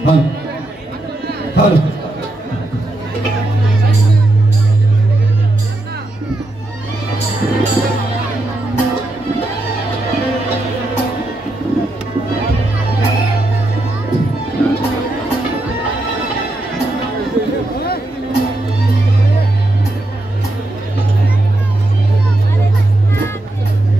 हल हल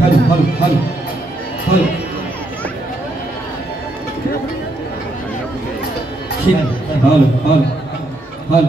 हल हल हल हल हल हल हल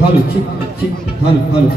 हल चिक चिक हल हल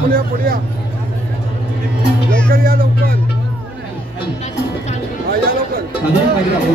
पुढे पुढे लवकर या लवकर हा या लवकर साधारण पाहिजे आपण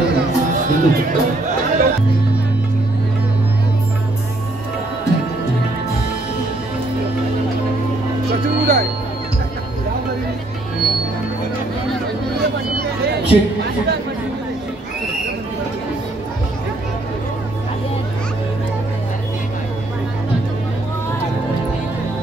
सचिन उदय चिक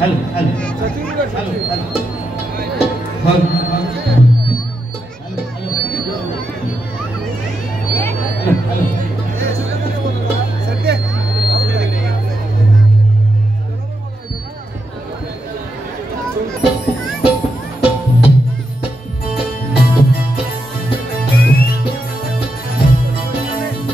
हल हल सचिन उदय हल हल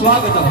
स्वागतम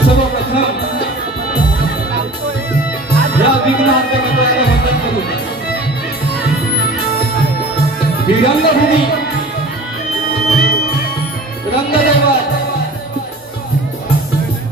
सर्वप्रथम या विघ्नहर्त्या मंडळाला वंदन करून ही रंगभूमी रंगदैवत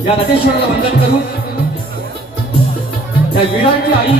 या नटेश्वराला वंदन करून या वीरांची आई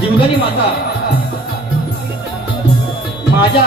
जीवदानी माता माझ्या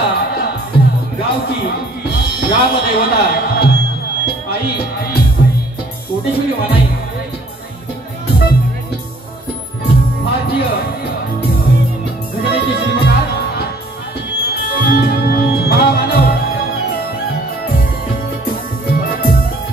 गावची ग्रामदैवता आई कोटेश्वरी मानाई भारतीय घटनेचे शिल्पकार महामानव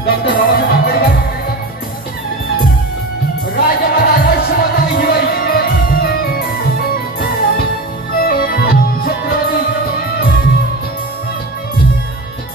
डॉक्टर बाबासाहेब आंबेडकर राजमाता लक्ष्मीबाई हिवाई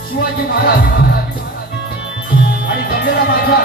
शिवाजी महाराज आणि जमलेला माझ्या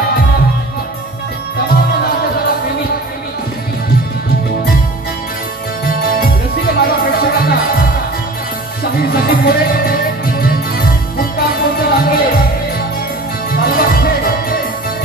तमाम नाटकाला प्रेमी रसिक माझ्या प्रेक्षकांना शाहीर सचिन मोरे मुक्काम पोस्ट लागले तालुका खेड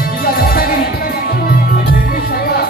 जिल्हा रत्नागिरी देवी शाखा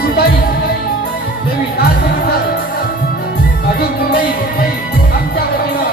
सुताई देवी नाथ अजून मुंबई आमच्या वतीनं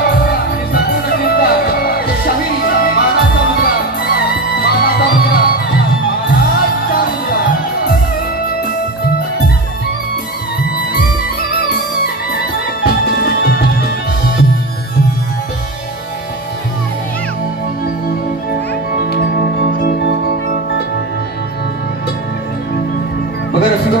बघा रसिको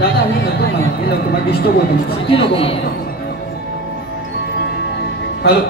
दादा मी नको मला हे नको मला डिस्टर्ब होतो किती नको मला हॅलो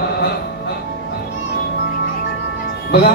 बघा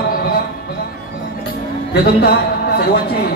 प्रथमतः सर्वांची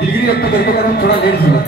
दिलगिरी व्यक्त करतो कारण थोडा लेट झाला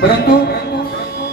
परंतु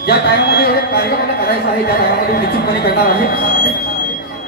ज्या टायमामध्ये कार्यक्रम करायचा आहे त्या टायमामध्ये निश्चितपणे करणार आहे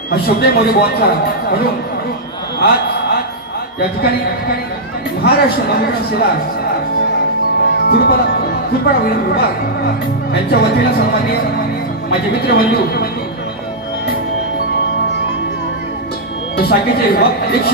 हा शब्द मोरे बॉनचा म्हणून आज या ठिकाणी महाराष्ट्र नवनिर्माण सेवा खुरपाडा विभाग यांच्या वतीनं सन्माननीय माझे मित्रबंधू शाखेचे विभाग अध्यक्ष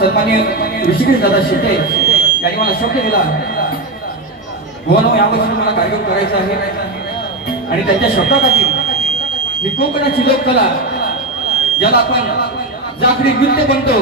सन्माननीय ऋषिकेश दादा शेट्टे यांनी मला शब्द दिला, गोवानो यावर्षी मला कार्यक्रम करायचा आहे आणि त्यांच्या शब्दाखातीर ही कोकणाची लोककला ज्याला आपण जागरी नृत्य म्हणतो,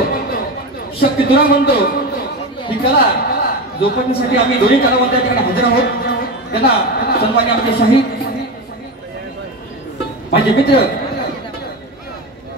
शक्तितुरा म्हणतो, ही कला जोपासण्यासाठी आम्ही दोन्ही कलावंत या ठिकाणी हजर आहोत. त्यांना सन्मान्य आमचे शहीद माझे मित्र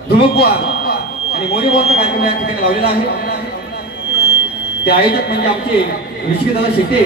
धुमकबुवा आणि मोरेबुवांचा कार्यक्रम या ठिकाणी लावलेला आहे. ते आयोजक म्हणजे आमचे ऋषिकेशदादा शेट्टे,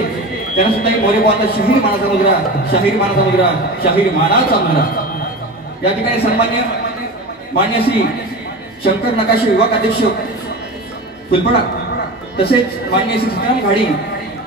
त्यांना सुद्धा मोरेबुवांचा शाहीर मानाचा मुद्रा, शाहीर मानाचा मुद्रा, शाहीर मानाचा मुद्रा. या ठिकाणी सन्मान्य मान्य श्री शंकर नकाशे विभाग अध्यक्ष फुलपडा, तसेच मान्य श्री सीताराम घाडी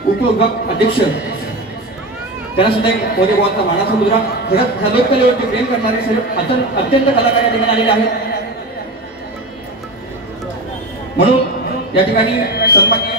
उपविभाग अध्यक्ष, त्यांना सुद्धा मोरेबुवांचा मानाचा मुद्रा. खरंच ह्या लोककलेवरती प्रेम करणारे सर्व अत्यंत कलाकार या ठिकाणी आलेले आहेत. म्हणून या ठिकाणी सन्मान्य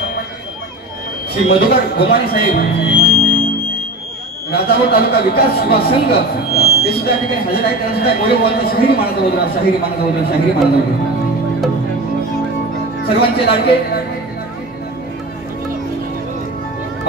श्री मधुकर गोमाने साहेब, राजापूर तालुका विकास युवा संघ, ते सुद्धा या ठिकाणी हजर आहेत. त्यांना सुद्धा मोरेबुवांचा शाहिरी मानाचा मुद्रा, शाहिरी मानाचा मुद्रा, शाहिरी मानाचा मुद्रा. सर्वांचे लाडके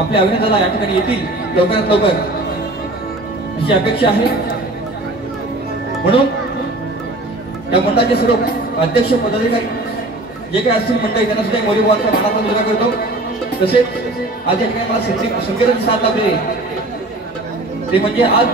आपले अभिनेता या ठिकाणी येतील लवकरात लवकर अशी अपेक्षा आहे. म्हणून या मंडळाचे सर्व अध्यक्ष पदाधिकारी जे काही असतील मंडळी त्यांना सुद्धा मोरेबुवांचा मानाचा मुद्रा करतो. तसेच आज या ठिकाणी मला संगीताची साथ लाभलेली ते म्हणजे आज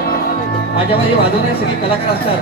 माझ्यामध्ये वाजवणारे सगळे कलाकार असतात,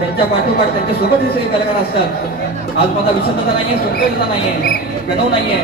त्यांच्या पाठोपाठ त्यांच्या सोबत हे सगळे कलाकार असतात. आज माझा विशालदादा नाहीये, संकटदादा नाहीये, प्रणव नाहीये,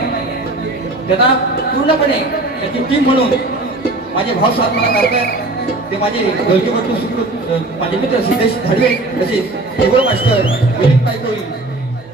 त्यांना पूर्णपणे त्याची टीम म्हणून माझे भाव साथ मला करतात. ते माझे ढोलकीपट्टू सुकृत माझे मित्र सिद्धेश धाडवे, तसेच टेबल मास्टर विलिंग पायकोळी,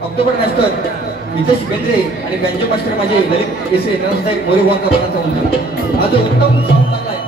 ऑक्टोबर मास्टर नितेश बेंद्रे आणि बँजो मास्टर माझे ललित केसे, त्यांना सुद्धा एक मोरेबुवांचा मानाचा मुद्रा. आज उत्तम साऊंड लागलाय,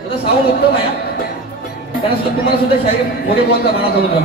त्याचा साऊंड उत्तम आहे. त्यांना सुद्धा तुम्हाला सुद्धा शाहीर मोरेबुवांचा मानाचा मुद्रा.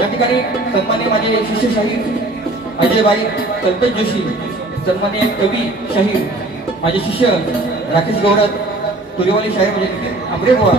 या ठिकाणी सन्मान्य माझे शिष्य शाहीर अजयबाई कल्पेश जोशी, सन्मान्य कवी शाहीर माझे शिष्य राकेश गौरव, तुरेवाली शाहीर म्हणजे अमरेबुवा,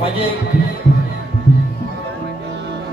माझे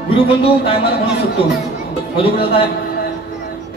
गुरुबंधू टायमाला म्हणू शकतो मधुकरदादा,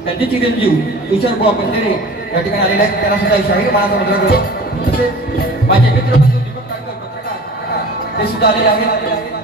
त्यांचे चिरंजीव तुषार बुवा पंधरे या ठिकाणी आलेले आहेत. त्यांना सुद्धा शाहीर मानाचा मुद्रा करतो. तसेच माझे मित्रबंधू दीपक काटकर पत्रकार ते सुद्धा आलेले आहेत.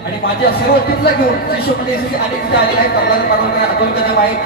आणि माझ्या सर्व टीमला घेऊन शिष्यपती अनेक तिथे आलेले आहेत. कमलाकर पाडवकर, अतुल कदम आहेत,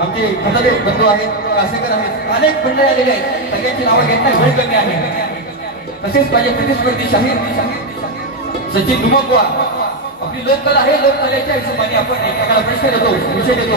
आमचे खंडादेव बंधू आहेत, कासेकर आहेत, अनेक मंडळी आलेले आहेत. सगळ्यांची नावं घेतली वेळ कमी आहे. तसेच माझे प्रतिस्पर्धी शाहीर सचिन धुमकबुवा, आपली लोककला आहे, लोककलेच्या हिशोबाने आपण एकाला प्रश्न देतो, विषय देतो.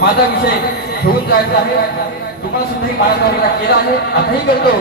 माझा विषय घेऊन जायचा आहे, तुम्हाला सुद्धा मानाचा मुद्रा केला आहे, आताही करतो.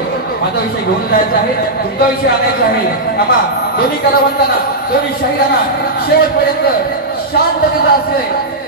माझा विषय घेऊन जायचा आहे, तुमचा विषय आणायचा आहे. आम्हा दोन्ही कलावंतांना, दोन्ही शाहिरांना शेवटपर्यंत शांततेचा असेल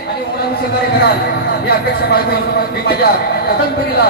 आणि मुलांनी सहकार्य कराल ही अपेक्षा बाळगून मी माझ्या कथनकरीला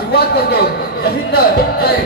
सुरुवात करतो. जय हिंद, जय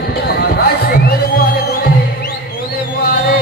महाराष्ट्र. मोरेबुवा आले, मोरेबुवा आले.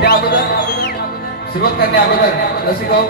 त्या अगोदर सुरुवात करण्या अगोदर रसिकाऊ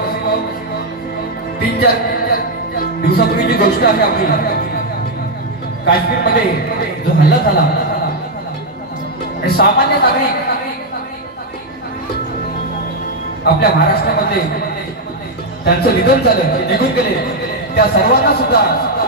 3-4 दिवसापूर्वीची गोष्ट आहे आपली. काश्मीरमध्ये जो हल्ला झाला आणि सामान्य नागरिक आपल्या महाराष्ट्रामध्ये त्यांचं निधन झालं, ते निघून गेले, त्या सर्वांना सुद्धा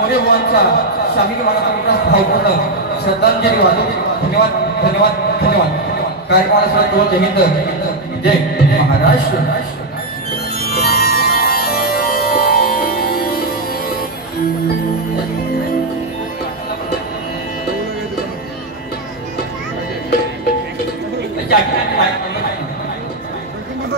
मोरेबुवांचा शाहीर मानाचा भावपूर्ण श्रद्धांजली वाहतो. धन्यवाद, धन्यवाद, धन्यवाद. कार्यक्रमाला सुरुवात. जय हिंद, जय महाराष्ट्र.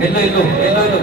येलो येलो येलो येलो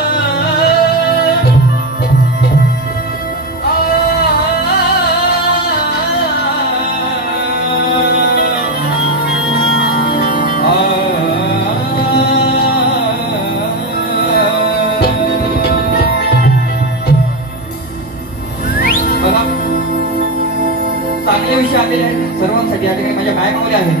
ठिकाणी माझ्या मायमावली आहेत.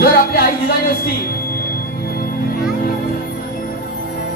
जर आपली आई जिजाई नसती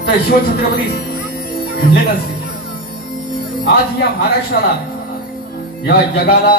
तर शिव छत्रपती घडले नसते. आज या महाराष्ट्राला, या जगाला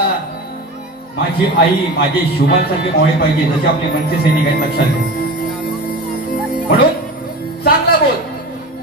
माझी आई, माझे शिवबांसारखे मावळे पाहिजे, जसे आपले मनसे सैनिक आहेत. लक्षात घ्या. म्हणून चांगला बोल,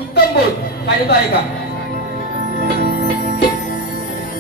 उत्तम बोल. काय होतं ऐका.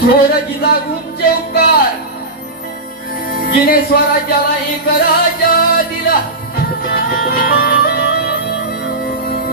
थोर जिजाऊंचे उपकार, जिने स्वराज्याला एक राजा दिला,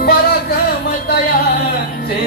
पराक्रम तयांचे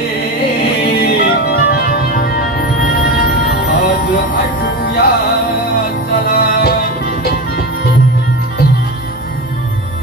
आज आठवूया चला.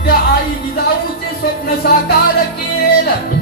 त्या आई जिजाऊचे स्वप्न साकार केलं,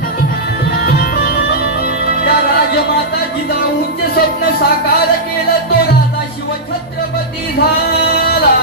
त्या राजमाता जिजाऊचे स्वप्न साकार केलं. तो राजा शिव छत्रपती झाला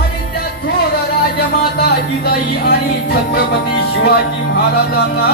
आणि त्या थोर राजमाता जिजाई आणि छत्रपती शिवाजी महाराजांना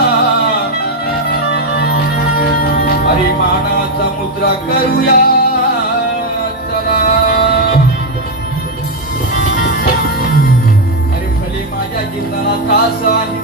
अरे मानाचा मुद्रा करूया चला. अरे भले माझ्या जीवनाला त्रास आहे,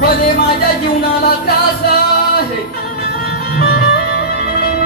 भले माझ्या जीवनाला त्रास आहे,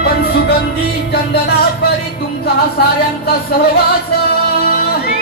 पण सुगंधी चंदनापरी तुमचा हा साऱ्यांचा सहवास आहे.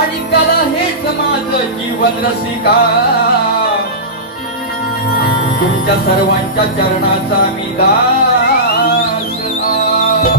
आणि कला हेच माझं जीवन रसिका, तुमच्या सर्वांच्या चरणाचा मी दास आहे.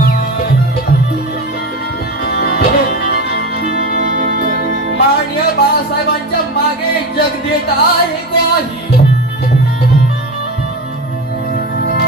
माननीय बाळासाहेबांच्या मागे जग देत आहे ग्वाही.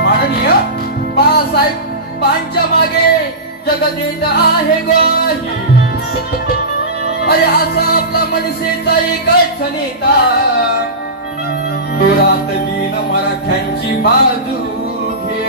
माननीय बाळासाहेबांच्या मागे जग देत आहे ग्वाही. अरे असा आपला मनसेचा एकच नेता, तो रात दिन मराठ्यांची बाजू घे.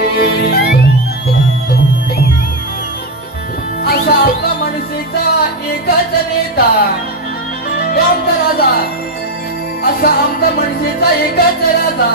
असा आपला मनसेचा एकच नेता, आमचा राजा, असा आमचा मनसेचा एकच राजा,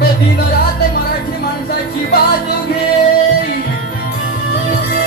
तो दिन रात मराठी माणसाची बाजू घे.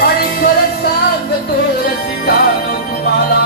आणि खरंच सांगतो रसिकानो तुम्हाला,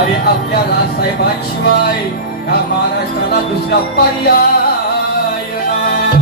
अरे आपल्या राजसाहेबांशिवाय या महाराष्ट्राला दुसरा पर्याय नाही.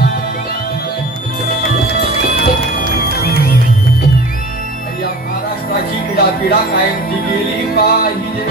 या महाराष्ट्राची पिढा कायमची गेली पाहिजे.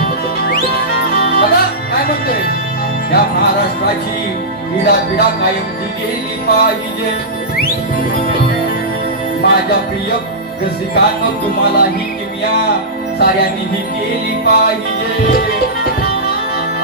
बघा काय म्हणतोय, या महाराष्ट्राची पिढा कायमची गेली पाहिजे. माझ्या प्रिय रसिकांनो तुम्हाला ही किमया साऱ्यांनी ही केली पाहिजे.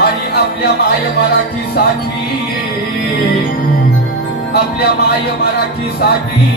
आणि आपल्या माय मराठीसाठी, आपल्या माय मराठीसाठी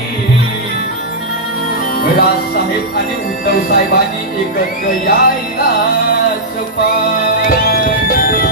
राजसाहेब आणि उद्धव साहेबांनी एकत्र यायलाच पाहिजे.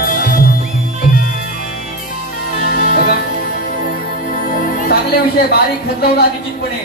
चांगले विषय बारीक खतवला निश्चितपणे,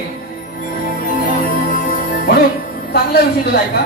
म्हणून चांगला विषय तुझा ऐका.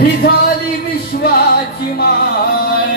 ही झाली विश्वाची माय,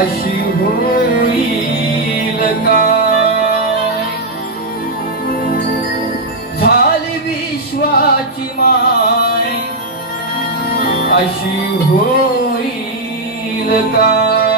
अशी होईल काय. झाली विश्वाची माय, अशी होईल काय.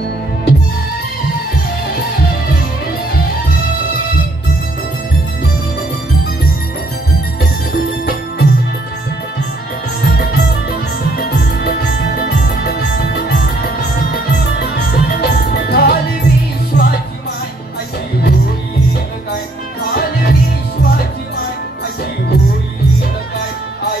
आई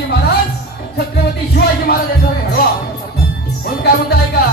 शिवाजी महाराज छत्रपती शिवाजी महाराज यांचा घडवा म्हणून काय म्हणताय का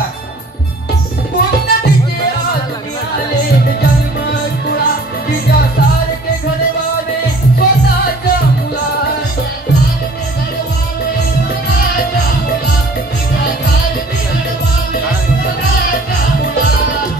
पुण्यतिचे आले जन्म तुला तिच्यासारखे घडवावे स्वतःच्या मुलात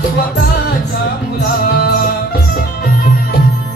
स्वतःच्या मुलात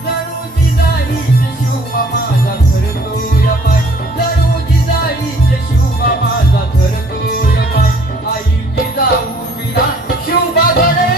जणू जिजाईचे शिवबा माझा धरतोय पाय जणू जिजाईचे शिवबा माझा धरतोय पाय आई जिजाऊ विना शिवबा घडणार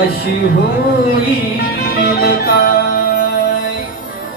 अशी होईल काय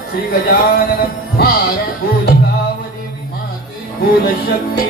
श्री गजानन भूलकावदेवी भूलशक्ती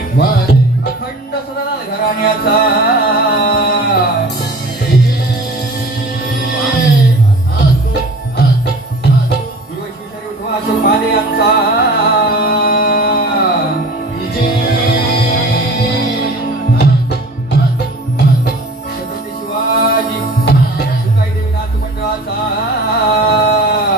अखंड सदा घराण्याचा गुरुश्री उद्वास माने यांचा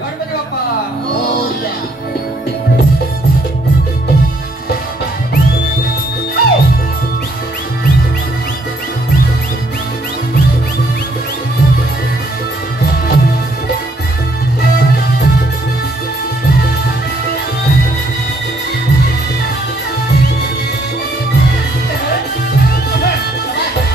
गणपती बाप्पा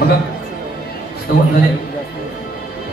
बघा स्तवन झाले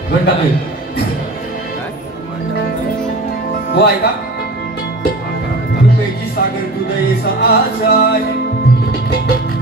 गण टाकले हो ऐका कृपेची सागर हृदयेचा आशा आहे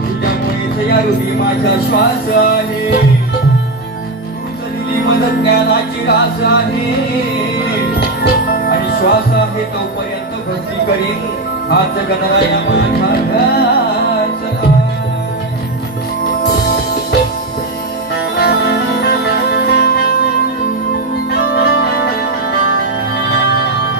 तुझ्यामुळेच या हृदय माझा श्वास आहे तूच दिली मदत ज्ञानाची रास आहे आणि श्वास आहे तोपर्यंत भक्ती करीन हाच गणराया माझा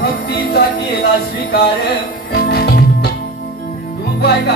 भक्तीचा केला स्वीकार तू ऐका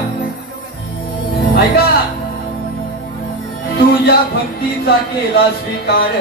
ऐका तुझ्या भक्तीचा केला स्वीकार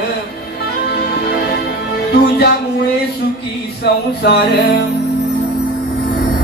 तुझ्यामुळे सुखी संसार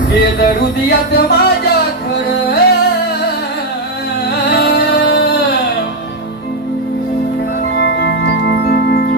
केलं हृदयात माझ्या घर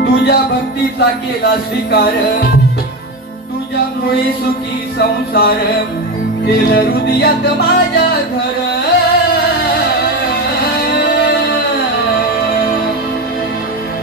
तुझ्या भक्तीचा केला स्वीकार तुझ्यामुळे सुखी संसार केलं हृदयात माझ्या घर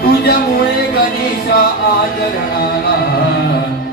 तुझ्यामुळे गणेशा आदरणाला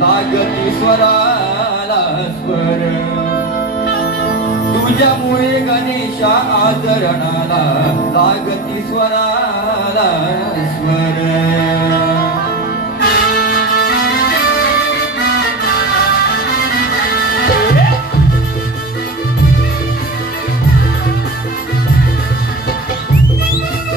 लागती स्वराला स्वर तुझ्यामुळे गणेशा आदरणाला लागती स्वराला स्वर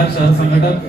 विराट शहर संघटक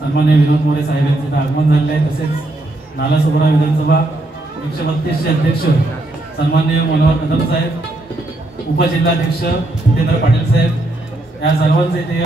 सन्माननीय विनोद मोरे साहेब यांचे आगमन झाले आहे। तसेच नालासोपारा विधानसभा 132 चे अध्यक्ष सन्माननीय मनोहर कदम साहेब, उपजिल्हाध्यक्ष जितेंद्र पाटील साहेब या सर्वांचे इथे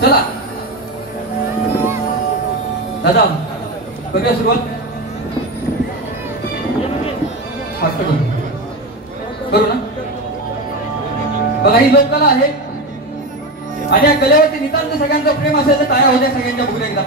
चला दादा करूया सुरुवात। करू ना। बघा ही लोककला आहे आणि या कलेवरती नितांत सगळ्यांचं प्रेम असेल तर टाळ्या होत्या सगळ्यांच्या बघूया एकदा।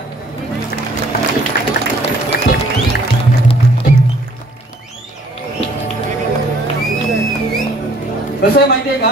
कसं आहे माहितीये का,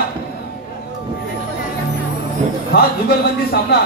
हा जुगलबंदी सामना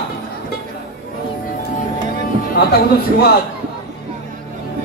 आतापासून सुरुवात,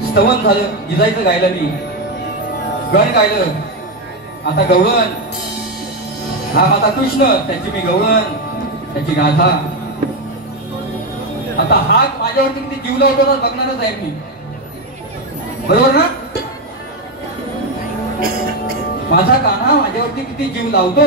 स्तवन झालं, जिजायचं गायलं मी, गण गायलं, आता गवळण, हा माझा कृष्ण, त्याची मी गवळण, त्याची गाथा। आता हा माझ्यावरती किती जीव लावतो ना बघणारच आहे मी, बरोबर ना। माझा कान्हा माझ्यावरती किती जीव लावतो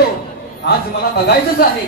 आज मला बघायचंच आहे।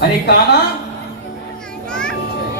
आणि कान्हा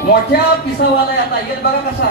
मोठ्या पिसावाला आता येईल बघा कसा,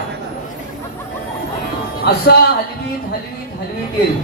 असा हलवीत हलवीत हलवीत येईल,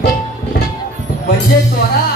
म्हणजे त्वरा,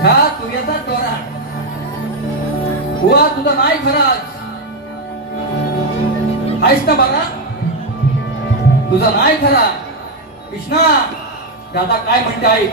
ह्या तुझ्याचा त्वरा हुआ तुझा नाही खराच, आहेस ना बघा तुझा नाही खरा। कृष्णा राधा काय म्हणते आई,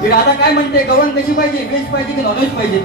की राधा काय म्हणते, गवळण कशी पाहिजे, व्हेज पाहिजे की नॉनव्हेज पाहिजे।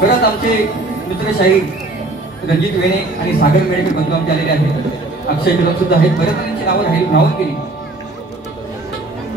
खरंच आमचे मित्र शाहीर रणजित वेणे आणि सागर मेळकर बंधू आमचे आलेले आहेत, अक्षय फिरत सुद्धा आहेत, बऱ्याच जणांची नावं केली।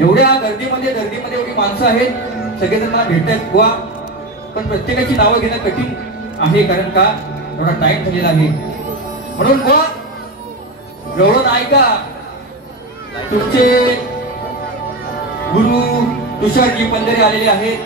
एवढ्या गर्दीमध्ये एवढी माणसं आहेत, सगळेजण मला भेटतात बुवा, पण प्रत्येकाची नावं घेणं कठीण आहे, कारण का थोडा टाइम झालेला आहे। म्हणून बुवा गवळण ऐका, तुमचे गुरु तुषारजी पंधरे आलेले आहेत।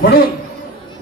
म्हणून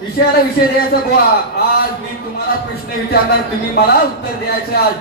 विषयाला विषय द्यायचा बुवा, आज मी तुम्हाला प्रश्न विचारणार, तुम्ही मला उत्तर द्यायचं आज,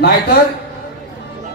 नाहीतर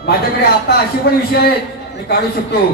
माझ्याकडे आता असे पण विषय आहेत मी काढू शकतो,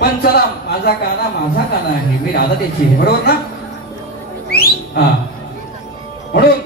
पण चला माझा काना आहे, मी राधा त्याची आहे, बरोबर ना। हा म्हणून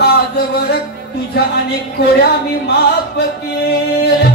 आजवर तुझ्या अनेक खोड्या मी माफ केल्या,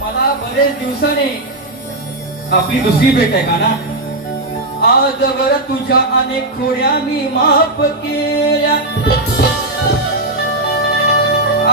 मला बरेच दिवसाने आपली दुसरी भेट आहे का ना। आजवर तुझ्या अनेक खोड्या मी माफ केल्या,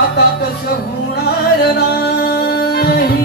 आता तसं होणार नाही,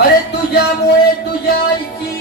अरे तुझ्यामुळे तुझ्या आईची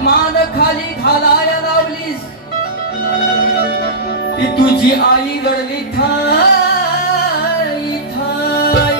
मान खाली घालाया लावलीस, ती तुझी आई रडली थाई थाई,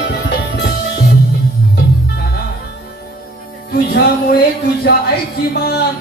तुझ्यामुळे तुझ्या आईची मान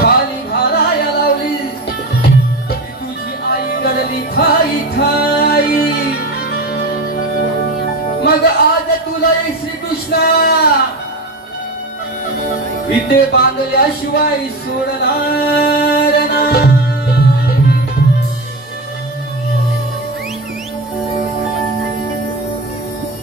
खाली घालाया लावलीस, ती तुझी आई रडली थाई थाई। मग आज तुला श्रीकृष्णा इथे बांधल्याशिवाय सोडणार नाही,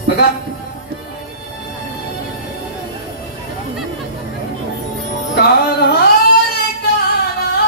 बघा कान्हा रे कान्हा,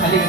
खाली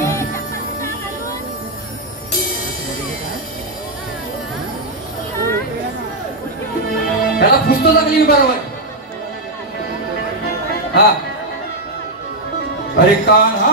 त्याला पुस्तक लागली बरोबर। हा अरे कान्हा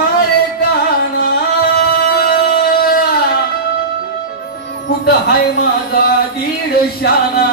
कुठं हाय माझा दीड शाना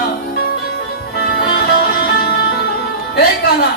ए कान्हा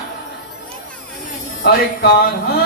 अरे कान्हा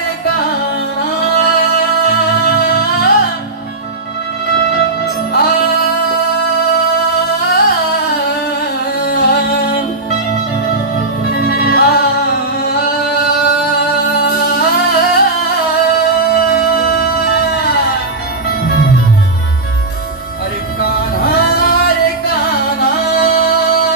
रे कान्हा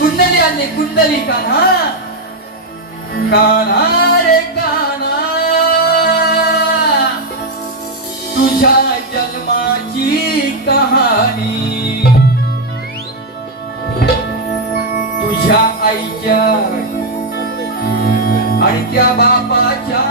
कुंडली आली कुंडली कान्हा कान्हा रे कान्हा तुझ्या जन्माची कहाणी तुझ्या आईच्या आणि त्या बापाच्या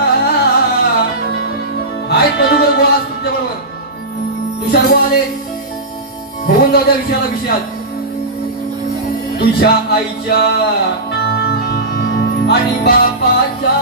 हाय मधुकर बोला तुमच्या बरोबर तुषार बोले होऊन जाऊ त्या विषयात तुझ्या आईच्या आणि बापाच्या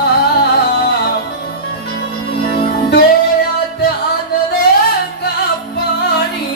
डोळ्यात आणलं का पाणी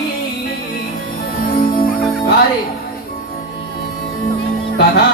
अरे कान्हा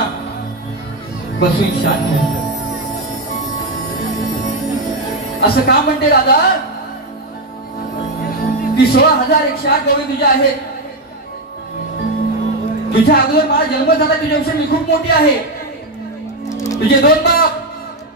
बसून शांत असं का म्हणते दादा की 16,108 गवळी तुझ्या आहेत तुझ्या अगोदर माझा जन्म झाला तुझ्यापेक्षा मी खूप मोठी आहे तुझे 2 बाप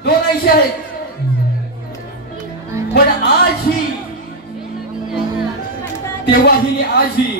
2 आईशी आहेत पण आज ही तेव्हा ही आज ही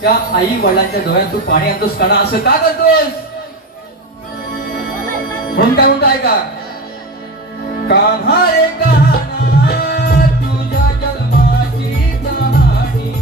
त्या आई वडिलांच्या डोळ्यात तू पाणी आणतोस कान्हा असं का करतोस म्हणून काय म्हणतो ऐका कान्हा रे कान्हा तुझ्या जन्माची कहाणी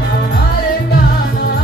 कान्हा रे कान्हा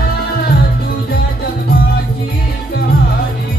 तुझ्या जन्माची कहाणी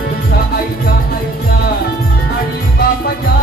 तुझ्या आईच्या आणि बापाच्या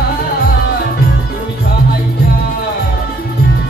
तुझ्या आईच्या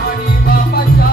आणि बापाच्या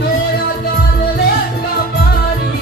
डोळ्यात आणलं का पाणी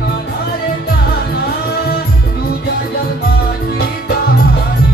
कान्हा रे कान्हा तुझ्या जन्माची कहाणी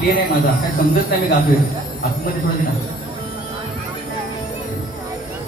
प्ले नाही माझा, काय समजत नाही मी गातोय. आतमध्ये थोडं ना.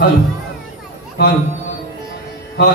Hello hello hello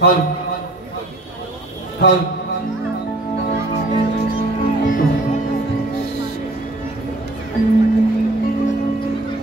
hello hello.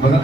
बघा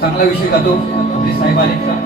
चांगला विषय गातो. आपले साहेब आले का?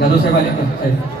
जाधव साहेब आले का? साहेब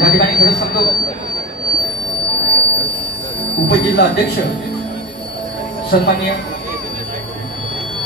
या ठिकाणी खरंच सांगतो, उपजिल्हा अध्यक्ष सन्माननीय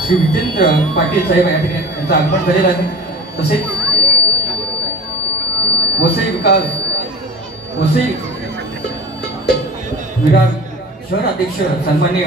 श्री विजेंद्र पाटील साहेब या ठिकाणी त्यांचं आगमन झालेलं आहे. तसेच वसई विरार शहर अध्यक्ष सन्माननीय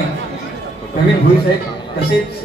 प्रवीण भोई साहेब, तसेच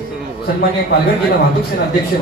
सन्माननीय पालघर जिल्हा वाहतूक सेना अध्यक्ष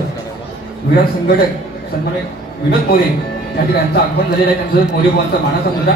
विरार संघटक सन्माननीय विनोद मोरे या ठिकाणी यांचं आगमन झालेलं आहे. त्यांचं मोरे बुवांचा मानाचा मुलगा.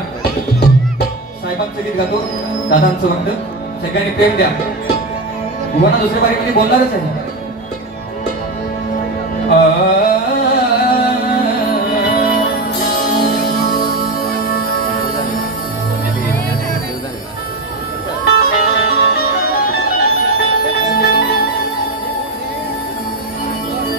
साहेबांचं गीत गातो, दादांचं म्हणतं. सगळ्यांनी प्रेम द्या. बुवांना दुसऱ्या बारीमध्ये बोलणारच आहे.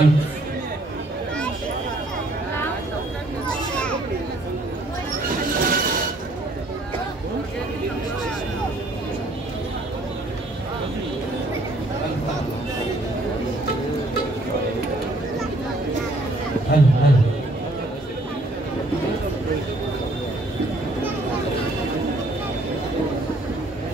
Hello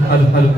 hello hello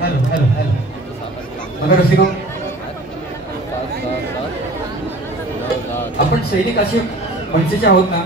hello hello hello. बघा रसिको, आपण सैनिक असे मनसेचे आहोत ना,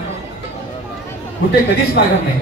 कुठे कधीच मागणार नाही.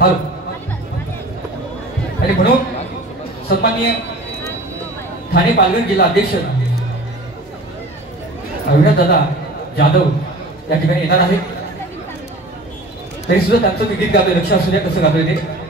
हॅलो. आणि म्हणून सन्माननीय ठाणे पालघर जिल्हा अध्यक्ष अविनाश दादा जाधव या ठिकाणी येणार आहे. तरी सुद्धा त्यांचं मी गीत गातोय, लक्ष असू द्या कसं गातोय ते.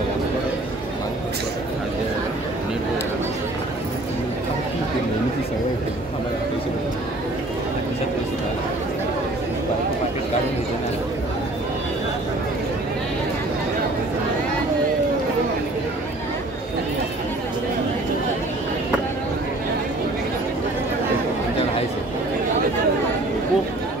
Cool.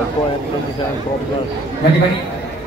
या ठिकाणी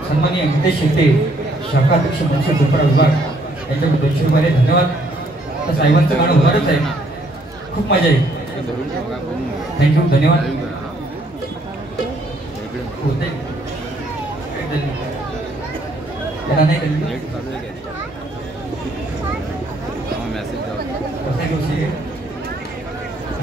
सन्माननीय हितेश शिंदे शाखा अध्यक्ष मनसे कोपरा विभाग यांच्याकडून 200 रुपये धन्यवाद. तर साहेबांचं गाणं होणारच आहे, खूप मजा येईल. थँक्यू, धन्यवाद. होते त्याला नाही कळलं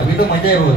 अभी तो मजा है वो.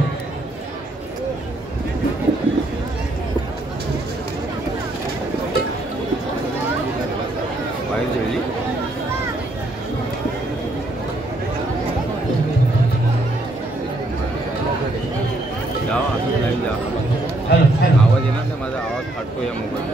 आवाज येणार नाही, माझा आवाज फाटतो या मोबाईल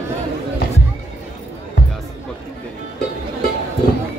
जास्त बघतील.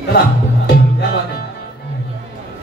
चला क्या बात है.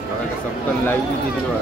बघा कसं पण लाईव्ह बी दिली बघा.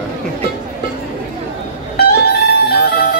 तुम्हाला तुमची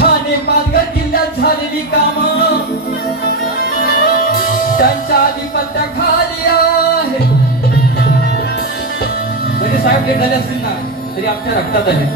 ठाणे पालघर जिल्ह्यात झालेली कामं त्यांच्या आधिपत्याखाली आहे. जरी साहेब लेट झाले असतील ना तरी आमच्या रक्तात आहे.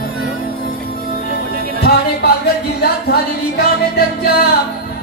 ठाणे पालघर जिल्ह्यात झालेली कामे त्यांच्या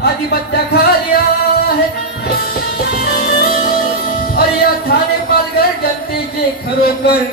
आधिपत्याखाली आहेत. अरे या ठाणे पालघर जनतेचे खरोखर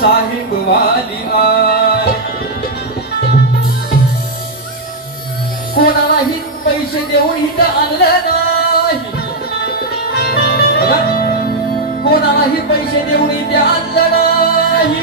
साहेब वाली आहे. कोणालाही पैसे देऊन इथं आणलं नाही, कोणालाही पैसे देऊन इथे आणलं नाही.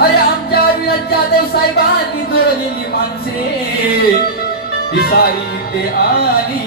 अरे आमच्या अविनाश जाधव साहेबांनी जोडलेली माणसे ही सारी इथे आली.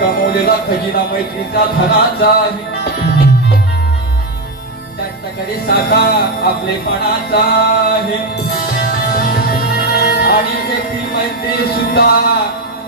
कमवलेला खजिना मैत्रीचा धनाचा आहे, त्यांच्याकडे साठा आपलेपणाचा आहे. आणि एप्रिलमध्ये सुद्धा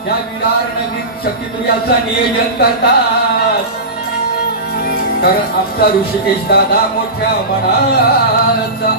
या विरार नगरीत शक्तीपुर्याचा नियोजन करतात, कारण आमचा ऋषिकेश दादा मोठ्या मनाचा.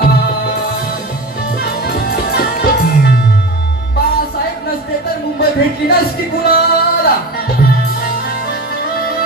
बाळासाहेब नसते तर मुंबई भेटली नसती कुणाला.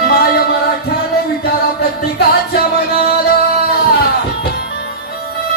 माय मराठ्याने विचारा प्रत्येकाच्या मनाला,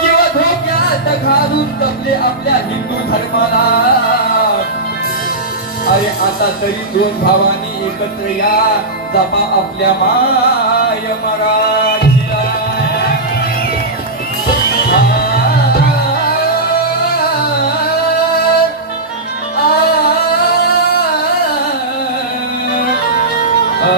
किंवा धोक्यात घालून जपले आपल्या हिंदू धर्माला. अरे आता तरी दोन भावांनी एकत्र या, जपा आपल्या माय मराठीला.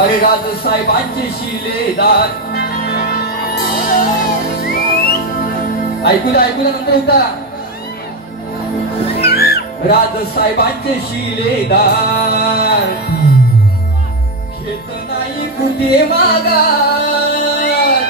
अरे राजसाहेबांचे शिलेदार ऐकूला नंतर होता. राजसाहेबांचे शिलेदार घेत नाही कुठे मागार.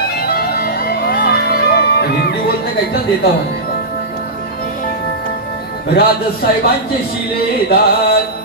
हिंदी बोलते कैसा देता हूं. राजसाहेबांचे शिलेदार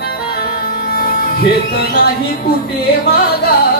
घेत नाही कुठे मागार.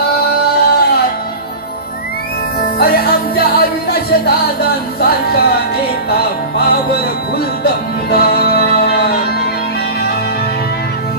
अरे आमच्या अविनाश दादांसारखा नेता पॉवरफुल दमदार.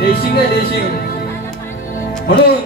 देशिंग म्हणून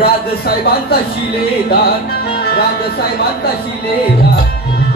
राजसाहेबांचा शिलेदार, राजसाहेबांचा शिलेदार,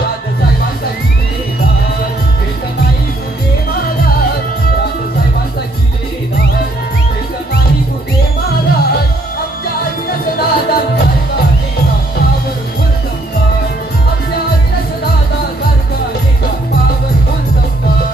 राजसाहेबांचा शिलेदार घेत नाही कुठे मागार. राजसाहेबांचा शिलेदार घेत नाही कुठे मागार. आमच्या अविनाश दादांसारखा नेता पॉवरफुल दमदार. आमच्या अविनाश दादांसारखा नेता पॉवरफुल दमदार.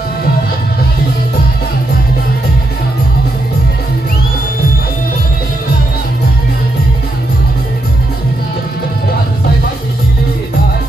राजसाहेबांचे शिलेदार,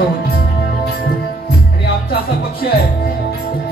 माणसं आहोत आणि आमचा असा पक्ष आहे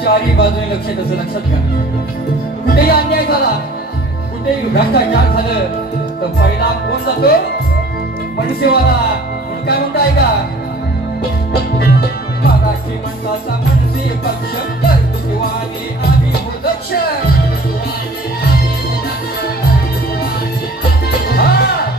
चारही बाजूने लक्ष त्याचं लक्षात घ्या. कुठेही अन्याय झाला, कुठेही भ्रष्टाचार झालं तर पहिला कोण जातो? मनसेवाला. म्हणून काय म्हणताय का? मराठी माणसाचा मनसे पक्ष कर्तृत्वाने आम्ही दक्ष.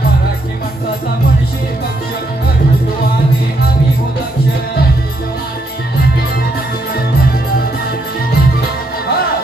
मराठी माणसाचा मनसे पक्ष कर्तृत्वाने आम्ही दक्ष.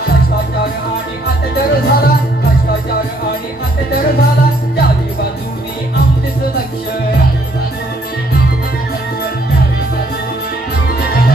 भ्रष्टाचार आणि अत्याचार झाला, भ्ष्टाचार आणि अत्याचार झाला, चारी बाजूने आमचेच लक्ष.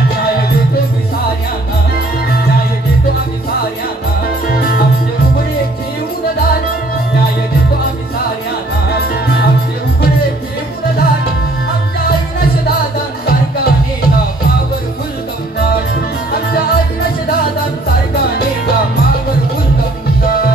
न्याय देतो मी साऱ्यांना, न्याय देतो आम्ही साऱ्यांना, आमचे उघडे ठेवून दार. न्याय देतो आम्ही साऱ्यांना, आमचे उघडे ठेवून दार. आमच्या अविनाश दादांसारखा नेता पॉवरफुल दमदार. आमच्या अविनाश दादांसारखा नेता पॉवरफुल दमदार.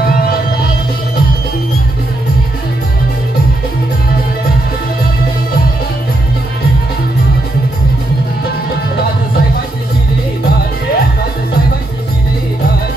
राजसाहेबांची शिलेदार, राजसाहेबांची शिलेदार,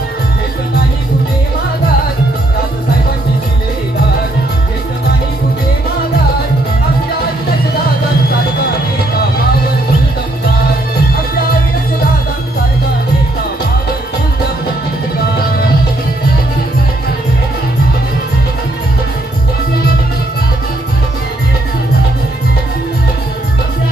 एक नाही कुठे माघार. राजसाहेबांची शिलेदार, एक नाही कुठे माघार. आमच्या अविनाश दादांसारखा नेता पॉवरफुल दमदार. आमच्या अविनाश दादांसारखा नेता पॉवरफुल दमदार.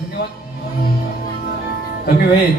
धन्यवाद. कमी वेळेत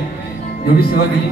एवढी सेवा केली.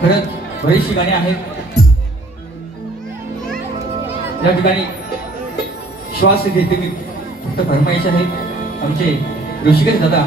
खरंच बरीचशी गाणी आहेत या ठिकाणी. श्वास घेते मी फक्त फरमाईश आहे. आमचे ऋषिकेश दादा,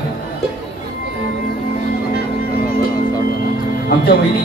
आमच्या बहिणी,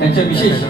त्यांच्या विशेष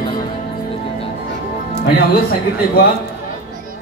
आणि अगोदर सांगितले बुवा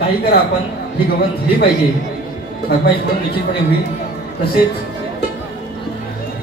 काही करा, आपण ही गवण झाली पाहिजे. फरमाईश म्हणून निश्चितपणे होईल. तसेच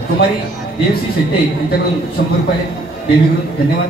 कुमारी देवसी शेट्टे यांच्याकडून 100 रुपये देवीकडून. धन्यवाद.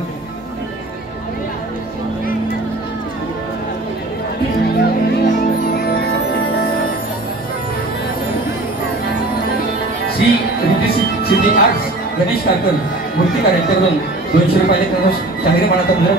श्री रिद्धी सिद्धी आर्ट्स गणेश कारकर मूर्तिकार यांच्याकडून 200 रुपये त्यांना शाहीर मानाचा मुद्रा.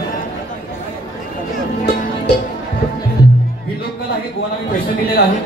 ही लोककला आहे. गोवाना मी प्रश्न दिलेला आहे.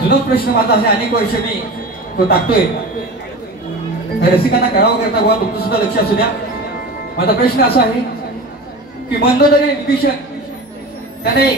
जुना प्रश्न माझा आहे. अनेक वर्ष मी तो टाकतोय. रसिकांना कळावं करता गोवा तुमचं सुद्धा लक्ष असू द्या. माझा प्रश्न असा आहे की मंदोदरी विभीषण त्याने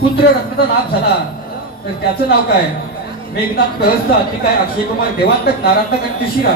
पुत्र रत्नाचा लाभ झाला तर त्याचं नाव काय? मेघनाथ कहस्ता की काय अक्षय कुमार देवांतक नारांतक आणि तुशिरा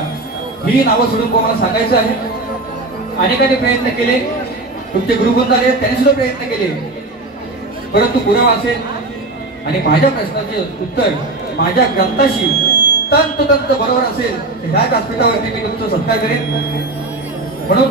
ही नावं सोडून कोणाला सांगायचं आहे. अनेकांनी प्रयत्न केले. तुमचे गुरुबंध आले त्यांनी सुद्धा प्रयत्न केले. परंतु पुरावा असेल आणि माझ्या प्रश्नाचे उत्तर माझ्या ग्रंथाशी तंतोतंत बरोबर असेल तर ह्या व्यासपीठावरती मी तुमचा सत्कार करेन. म्हणून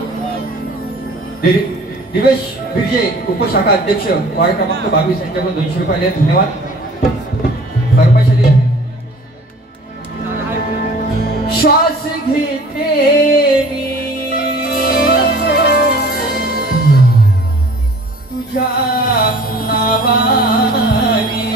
दिवेश बिर्जे उपशाखा अध्यक्ष वार्ड क्रमांक 22 यांच्याकडून 200 रुपये. धन्यवाद. फरमाईश आहे. श्वास घेते तुझ्या नावाने,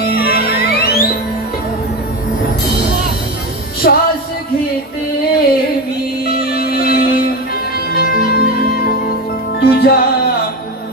श्वास घेते मी तुझ्या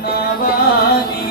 नावाने.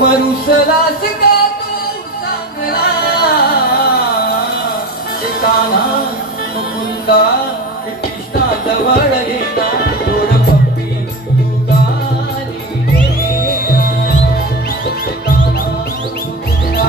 मरुसलास का तू चांगला काना मुकुंदा कृष्णा जवळ येता थोड पप्पी तुगाली काना मुकुंदा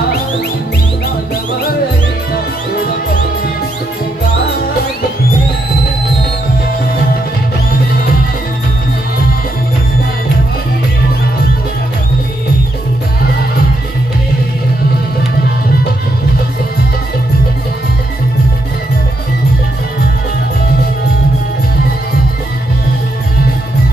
कृष्णा जवळ येता थोड पप्पी तुगाली.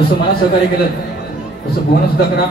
जसं मला सहकार्य केलं तसं बुवानं सुद्धा करा.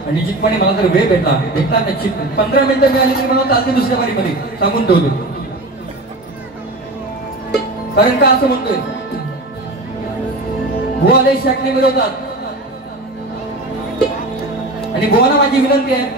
आणि निश्चितपणे मला जर वेळ भेटला निश्चित 15 मिनिटं मिळाली तरी मला चालते दुसऱ्या बारीमध्ये सांगून ठेवतो. कारण का असं म्हणतोय, बुवा लय शाकणे मिळवतात. आणि बुवाना माझी विनंती आहे,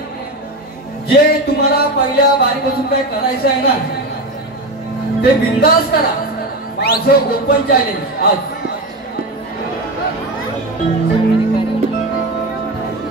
जे तुम्हाला पहिल्या बारीपासून काय करायचं आहे ना ते बिंदास करा. माझं ओपन चॅलेंज आज.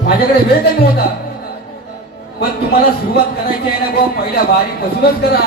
माझ्याकडे वेळ कमी होता, पण तुम्हाला सुरुवात करायची आहे ना बुवा पहिल्या बारीपासूनच करा.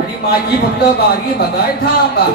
आणि माझी फक्त बारी बघाय थांबा.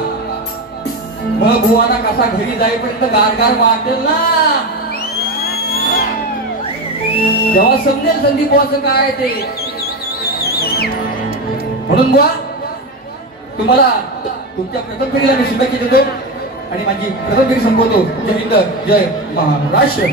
मग बुवाना कसा घरी जाईपर्यंत गारगार वाटेल ना, तेव्हा समजेल संदीप बुवाचं काय ते. म्हणून बुवा तुम्हाला तुमच्या प्रथम फेरीला मी शुभेच्छा देतो आणि माझी प्रथम फेरी संपवतो. जय हिंद, जय महाराष्ट्र.